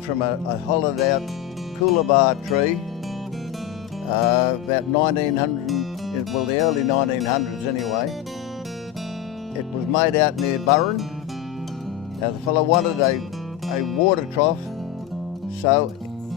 made from a hollowed out coolabah tree about 1900, well the early 1900s anyway. It was made out near Burren. Now the fellow wanted a water trough, so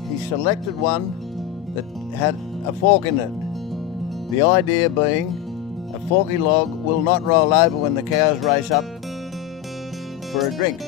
he selected one that had a fork in it. The idea being a forky log will not roll over when the cows race up for a drink.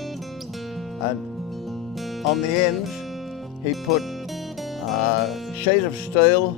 And on the ends he put a sheet of steel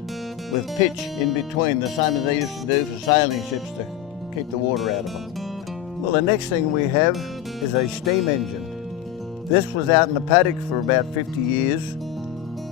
with pitch in between, the same as they used to do for sailing ships to keep the water out of them. Well, the next thing we have is a steam engine. This was out in the paddock for about 50 years,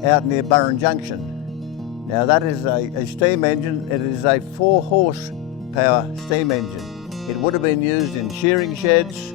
out near Burren Junction. Now that is a steam engine. It is a 4 horsepower steam engine. It would have been used in shearing sheds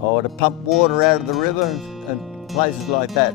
or to pump water out of the river and places like that.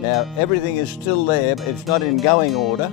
Now everything is still there. It's not in going order,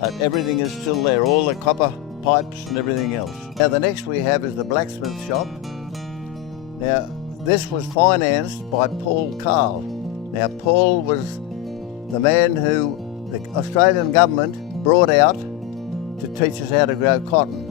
but everything is still there, all the copper pipes and everything else. Now the next we have is the blacksmith shop. Now this was financed by Paul Carl. Now Paul was the man who the Australian government brought out to teach us how to grow cotton.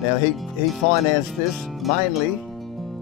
Now he financed this mainly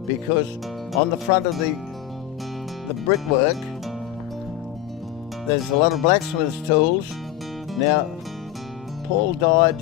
because on the front of the brickwork there's a lot of blacksmith's tools. Now Paul died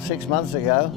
6 months ago,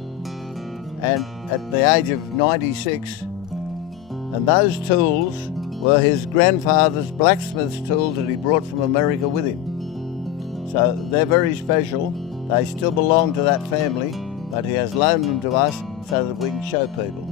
and at the age of 96, and those tools were his grandfather's blacksmith's tools that he brought from America with him. So they're very special. They still belong to that family, but he has loaned them to us so that we can show people.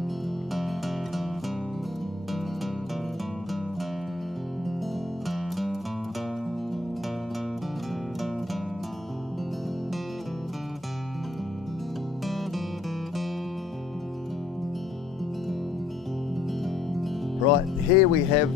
Right, here we have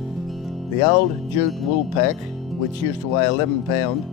the old jute wool pack, which used to weigh 11 pounds.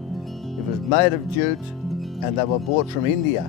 It was made of jute and they were bought from India.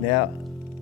Now,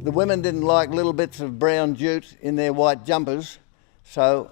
the women didn't like little bits of brown jute in their white jumpers, so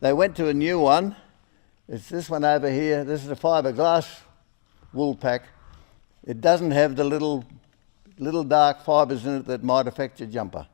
they went to a new one. It's this one over here. This is a fiberglass wool pack. It doesn't have the little dark fibres in it that might affect your jumper.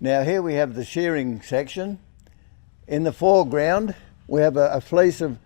Now here we have the shearing section. In the foreground, we have a fleece of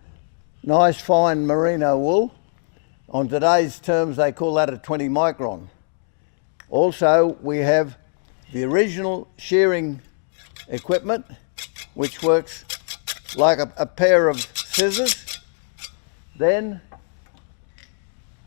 nice fine merino wool. On today's terms, they call that a 20 micron. Also, we have the original shearing equipment, which works like a pair of scissors. Then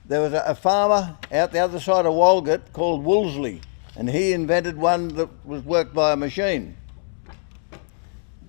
there was a farmer out the other side of Walgett called Woolsley, and he invented one that was worked by a machine.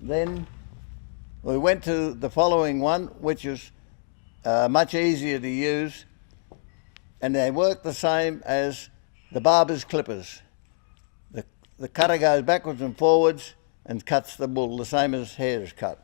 Then we went to the following one, which is much easier to use, and they work the same as the barber's clippers. The cutter goes backwards and forwards and cuts the wool, the same as hair is cut.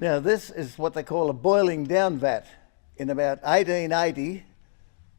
Now this is what they call a boiling down vat. In about 1880,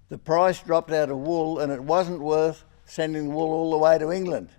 the price dropped out of wool and it wasn't worth sending wool all the way to England.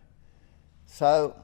So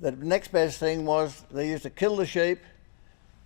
the next best thing was they used to kill the sheep,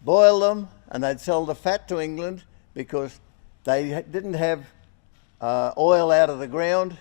boil them, and they'd sell the fat to England because they didn't have oil out of the ground,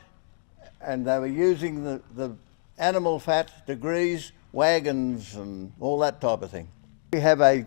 and they were using the animal fat to grease wagons and all that type of thing. We have an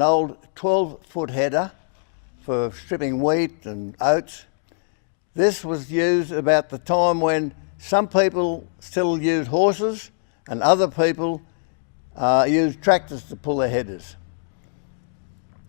old 12-foot header for stripping wheat and oats. This was used about the time when some people still used horses and other people use tractors to pull their headers.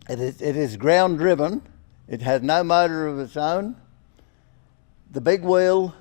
It is ground driven. It has no motor of its own. The big wheel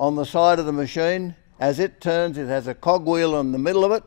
on the side of the machine, as it turns, it has a cogwheel in the middle of it,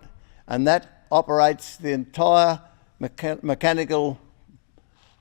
and that operates the entire mechanical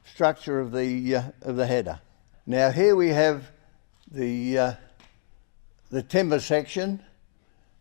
structure of the header. Now here we have the timber section.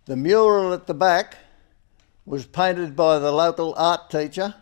The mural at the back was painted by the local art teacher,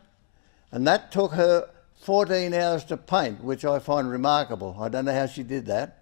and that took her 14 hours to paint, which I find remarkable. I don't know how she did that.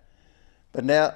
But now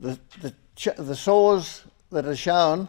the saws that are shown,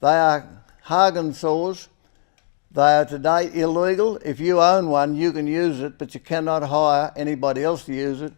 they are Hagen saws. They are today illegal. If you own one, you can use it, but you cannot hire anybody else to use it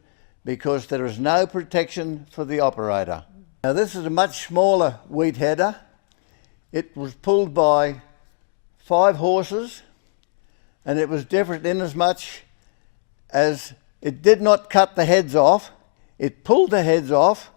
because there is no protection for the operator. Now this is a much smaller wheat header. It was pulled by 5 horses, and it was different inasmuch as it did not cut the heads off. It pulled the heads off,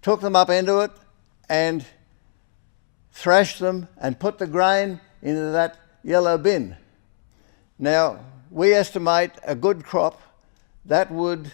took them up into it, and thrashed them and put the grain into that yellow bin. Now, we estimate a good crop that would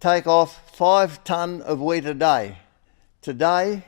take off 5 tonne of wheat a day. Today,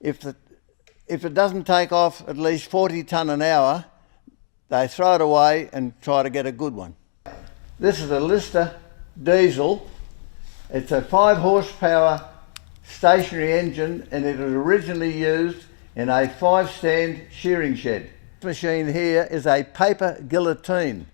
if it doesn't take off at least 40 tonne an hour, they throw it away and try to get a good one. This is a Lister diesel. It's a 5 horsepower stationary engine, and it was originally used in a 5-stand shearing shed. This machine here is a paper guillotine.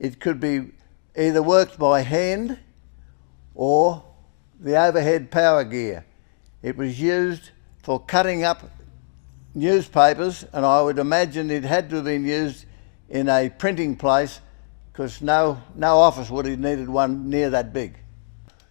It could be either worked by hand or the overhead power gear. It was used for cutting up newspapers, and I would imagine it had to have been used in a printing place because no office would have needed one near that big.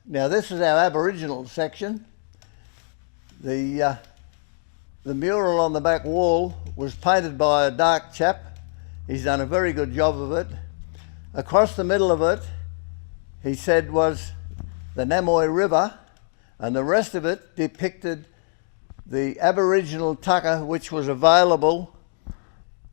Now this is our Aboriginal section. The mural on the back wall was painted by a dark chap. He's done a very good job of it. Across the middle of it, he said, was the Namoi River, and the rest of it depicted the Aboriginal tucker which was available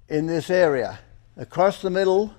in this area. Across the middle,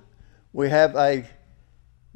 we have a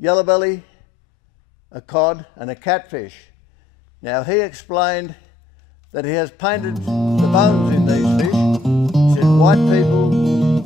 yellowbelly, a cod, and a catfish. Now he explained that he has painted the bones in these fish. He said white people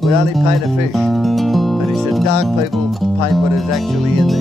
would only paint a fish, and he said dark people paint what is actually in there.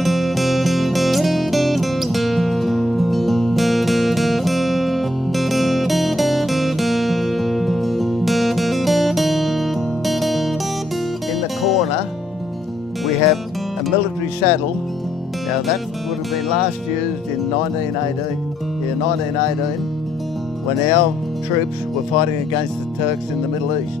We have a military saddle. Now that would have been last used in 1918, when our troops were fighting against the Turks in the Middle East.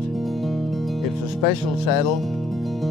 It's a special saddle.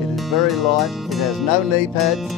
It is very light. It has no knee pads,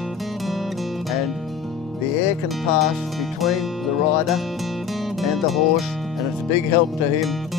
and the air can pass between the rider and the horse, and it's a big help to him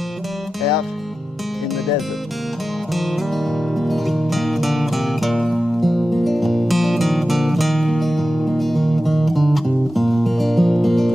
out in the desert.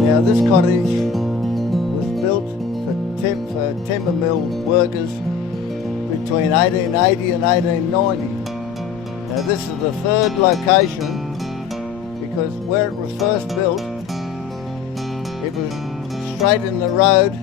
Now this cottage was built for timber mill workers between 1880 and 1890. Now this is the third location, because where it was first built, it was straight in the road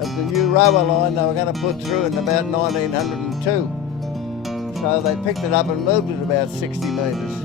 of the new railway line they were going to put through in about 1902. So they picked it up and moved it about 60 metres.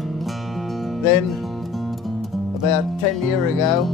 Then, about 10 years ago,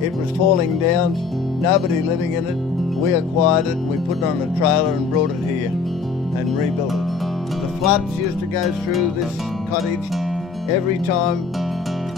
it was falling down, nobody living in it. We acquired it, we put it on a trailer and brought it here and rebuilt it. The floods used to go through this cottage every time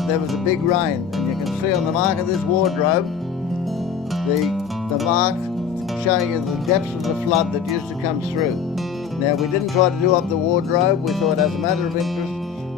there was a big rain, and you can see on the mark of this wardrobe the mark showing you the depths of the flood that used to come through. Now we didn't try to do up the wardrobe. We thought as a matter of interest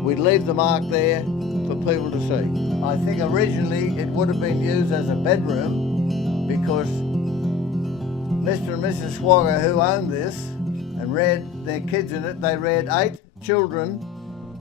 we'd leave the mark there for people to see. I think originally it would have been used as a bedroom because Mr. and Mrs. Swagger, who owned this and reared their kids in it, they reared 8 children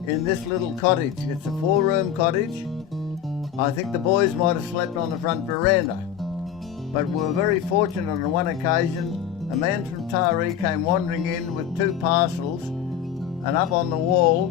in this little cottage. It's a 4-room cottage. I think the boys might have slept on the front veranda. But we were very fortunate on one occasion. A man from Taree came wandering in with 2 parcels, and up on the wall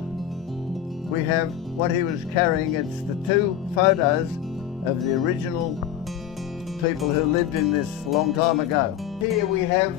we have what he was carrying. It's the two photos of the original people who lived in this a long time ago. Here we have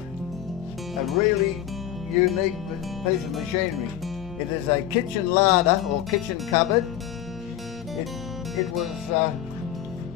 a really unique piece of machinery. It is a kitchen larder or kitchen cupboard. It was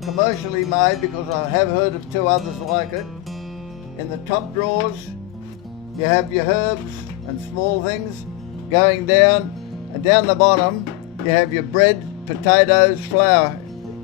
commercially made, because I have heard of two others like it. In the top drawers you have your herbs and small things going down, and down the bottom you have your bread, potatoes, flour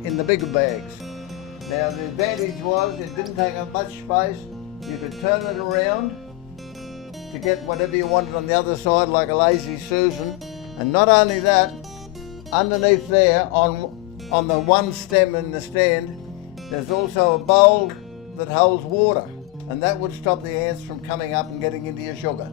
in the bigger bags. Now the advantage was it didn't take up much space. You could turn it around to get whatever you wanted on the other side, like a lazy Susan. And not only that, underneath there on the one stem in the stand, there's also a bowl that holds water, and that would stop the ants from coming up and getting into your sugar.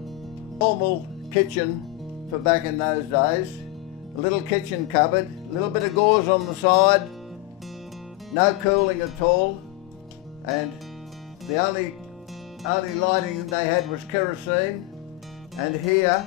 Normal kitchen for back in those days, a little kitchen cupboard, a little bit of gauze on the side, no cooling at all, and the only lighting they had was kerosene. And here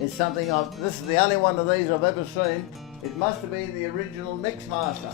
is something this is the only one of these I've ever seen. It must have been the original mix master.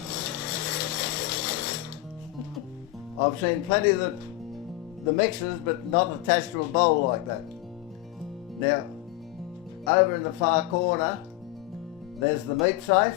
I've seen plenty of the mixers, but not attached to a bowl like that. Now, over in the far corner, there's the meat safe.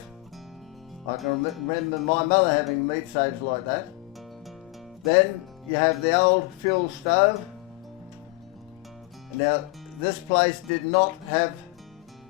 I can remember my mother having meat safes like that. Then you have the old fuel stove. Now, this place did not have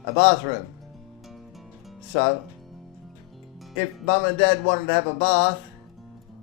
a bathroom. So, if Mum and Dad wanted to have a bath,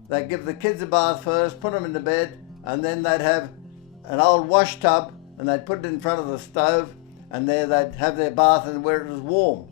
they'd give the kids a bath first, put them into bed, and then they'd have an old wash tub and they'd put it in front of the stove, and there they'd have their bath and where it was warm.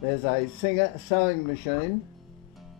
There's a Singer sewing machine.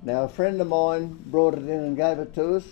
Now a friend of mine brought it in and gave it to us,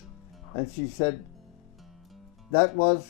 and she said that was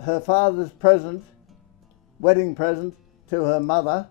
her father's present, wedding present to her mother,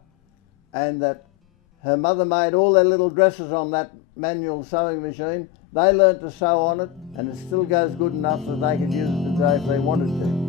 and that her mother made all their little dresses on that manual sewing machine. They learnt to sew on it, and it still goes good enough that they could use it today if they wanted to.